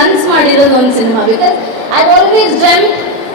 Nuns ಮಾಡಿರೋದು ಒಂದು cinema. Because I always dream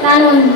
ನಾನು ಒಂದು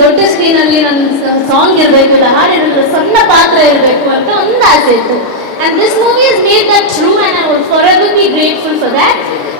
ದೊಡ್ಡ ಸ್ಕ್ರೀನಲ್ಲಿ ನನ್ನ ಸಾಂಗ್ ಇರಬೇಕು, ಇಲ್ಲ ಹಾಡಿರಬೇಕು, ಸಣ್ಣ ಪಾತ್ರ ಇರಬೇಕು ಅಂತ ಒಂದು ಆಸೆ ಇತ್ತು. And this movie has made that true, and I will forever be grateful for that.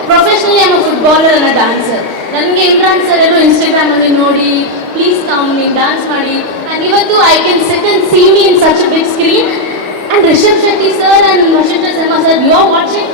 Professionally, I'm a footballer and a dancer. ನನಗೆ ಇಮ್ರಾನ್ ಸರ್ ಎಲ್ಲೋ ಇನ್ಸ್ಟಾಗ್ರಾಮಲ್ಲಿ ನೋಡಿ ಪ್ಲೀಸ್ ಕಮ್ ನೀವು ಡ್ಯಾನ್ಸ್ ಮಾಡಿ, ಆ್ಯಂಡ್ ಇವತ್ತು I can sit and see me in such a big screen. And Rishab Shetty sir and Vasishta Sharma sir, you are watching,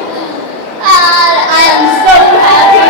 I am so happy.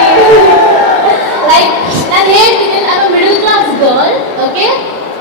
Like ನಾನು ಹೇಳ್ತೀನಿ, I am middle class girl, okay.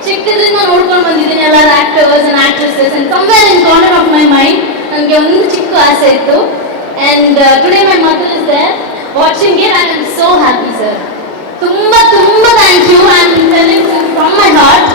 ಚಿಕ್ಕದ್ರಿಂದ ನೋಡ್ಕೊಂಡು ಬಂದಿದ್ದೀನಿ ಎಲ್ಲರ actors and actresses, and somewhere in corner of my mind ನನಗೆ ಒಂದು ಚಿಕ್ಕ ಆಸೆ ಇತ್ತು. And today my mother is there watching it, I am so happy sir. ತುಂಬ ತುಂಬ thank you. I am telling from my heart.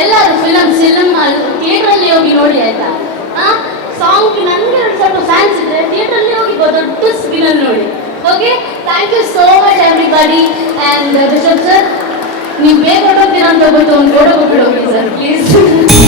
ಎಲ್ಲರೂ film ಥಿಯೇಟ್ರಲ್ಲಿ ಹೋಗಿ ನೋಡಿ ಆಯಿತಾ. ಸಾಂಗ್ ನನಗೆ ಸ್ವಲ್ಪ ಫ್ಯಾನ್ಸ್ ಇದೆ, ಥಿಯೇಟ್ರಲ್ಲಿ ಹೋಗಿ ದೊಡ್ಡ ಸ್ಕ್ರೀನಲ್ಲಿ ನೋಡಿ. Okay, thank you so much everybody. And Rishab sir, ನೀವು ಬೇಗ ಹೊರಟೋಗ್ತೀರಾ ಅಂತ ಗೊತ್ತು, ಒಂದು ಗೋಡೆ ಹೋಗ್ಬಿಡೋಗಿ ಸರ್ ಪ್ಲೀಸ್.